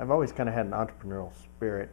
I've always kind of had an entrepreneurial spirit.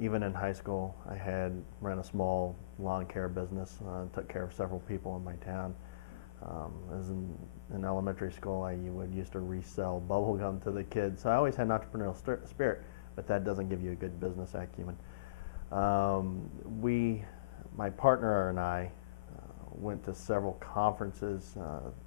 Even in high school, I had ran a small lawn care business, took care of several people in my town. As in elementary school, you would used to resell bubble gum to the kids. So I always had an entrepreneurial spirit, but that doesn't give you a good business acumen. My partner and I went to several conferences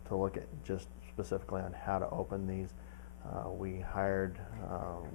to look at just specifically on how to open these. We hired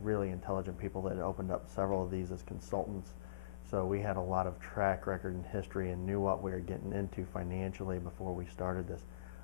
really intelligent people that opened up several of these as consultants. So we had a lot of track record and history and knew what we were getting into financially before we started this.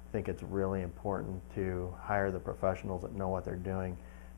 I think it's really important to hire the professionals that know what they're doing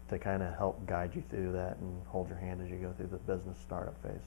to kind of help guide you through that and hold your hand as you go through the business startup phase.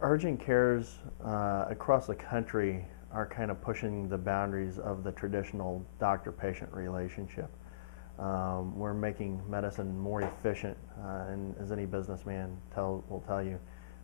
Urgent cares across the country are kind of pushing the boundaries of the traditional doctor-patient relationship. We're making medicine more efficient, and as any businessman will tell you,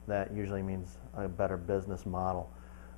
that usually means a better business model.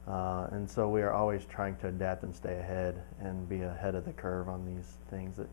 And so we are always trying to adapt and stay ahead and be ahead of the curve on these things that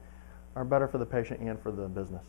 are better for the patient and for the business.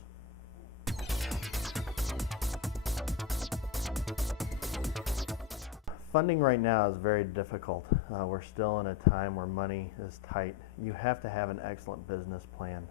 Funding right now is very difficult. We're still in a time where money is tight. You have to have an excellent business plan.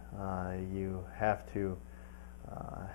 You have to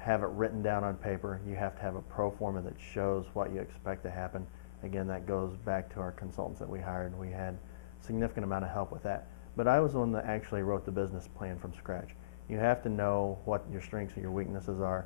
have it written down on paper. You have to have a pro forma that shows what you expect to happen. Again, that goes back to our consultants that we hired. We had a significant amount of help with that. But I was the one that actually wrote the business plan from scratch. You have to know what your strengths and your weaknesses are.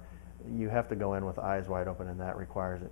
You have to go in with eyes wide open, and that requires it.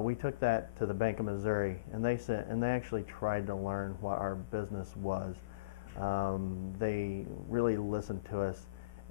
We took that to the Bank of Missouri, and they actually tried to learn what our business was. They really listened to us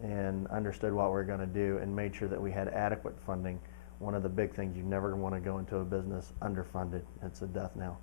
and understood what we were going to do and made sure that we had adequate funding. One of the big things, you never want to go into a business underfunded. It's a death knell.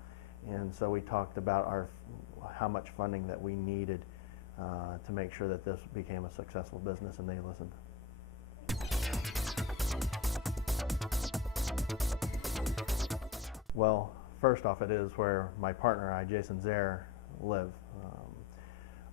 And so we talked about how much funding that we needed to make sure that this became a successful business, and they listened. Well, first off, it is where my partner and I, Jason Zaire, live.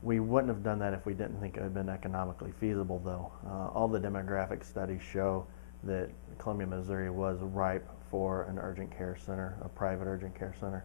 We wouldn't have done that if we didn't think it had been economically feasible, though. All the demographic studies show that Columbia, Missouri was ripe for an urgent care center, a private urgent care center.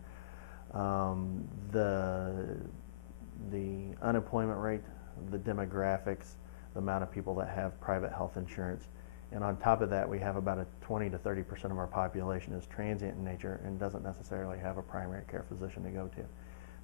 The unemployment rate, the demographics, the amount of people that have private health insurance, and on top of that, we have about a 20 to 30% of our population is transient in nature and doesn't necessarily have a primary care physician to go to.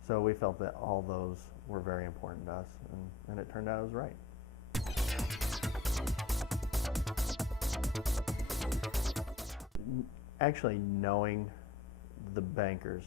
So we felt that all those were very important to us, and it turned out it was right. Actually knowing the bankers,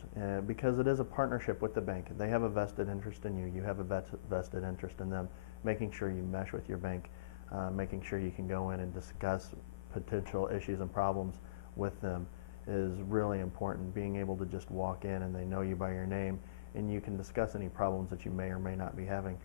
because it is a partnership with the bank. They have a vested interest in you. You have a vested interest in them, making sure you mesh with your bank, making sure you can go in and discuss potential issues and problems with them is really important. Being able to just walk in and they know you by your name and you can discuss any problems that you may or may not be having.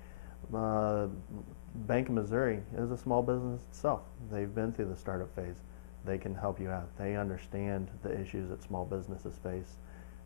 Bank of Missouri is a small business itself. They've been through the startup phase. They can help you out. They understand the issues that small businesses face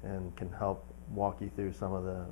and can help walk you through some of the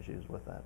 issues with that.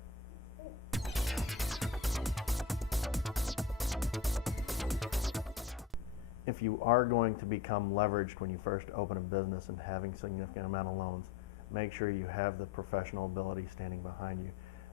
If you are going to become leveraged when you first open a business and having a significant amount of loans, make sure you have the professional ability standing behind you.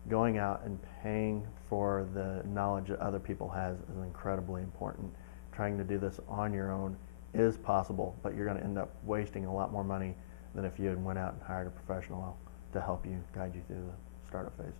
Going out and paying for the knowledge that other people has is incredibly important. Trying to do this on your own is possible, but you're going to end up wasting a lot more money than if you had went out and hired a professional to help you, guide you through the startup phase.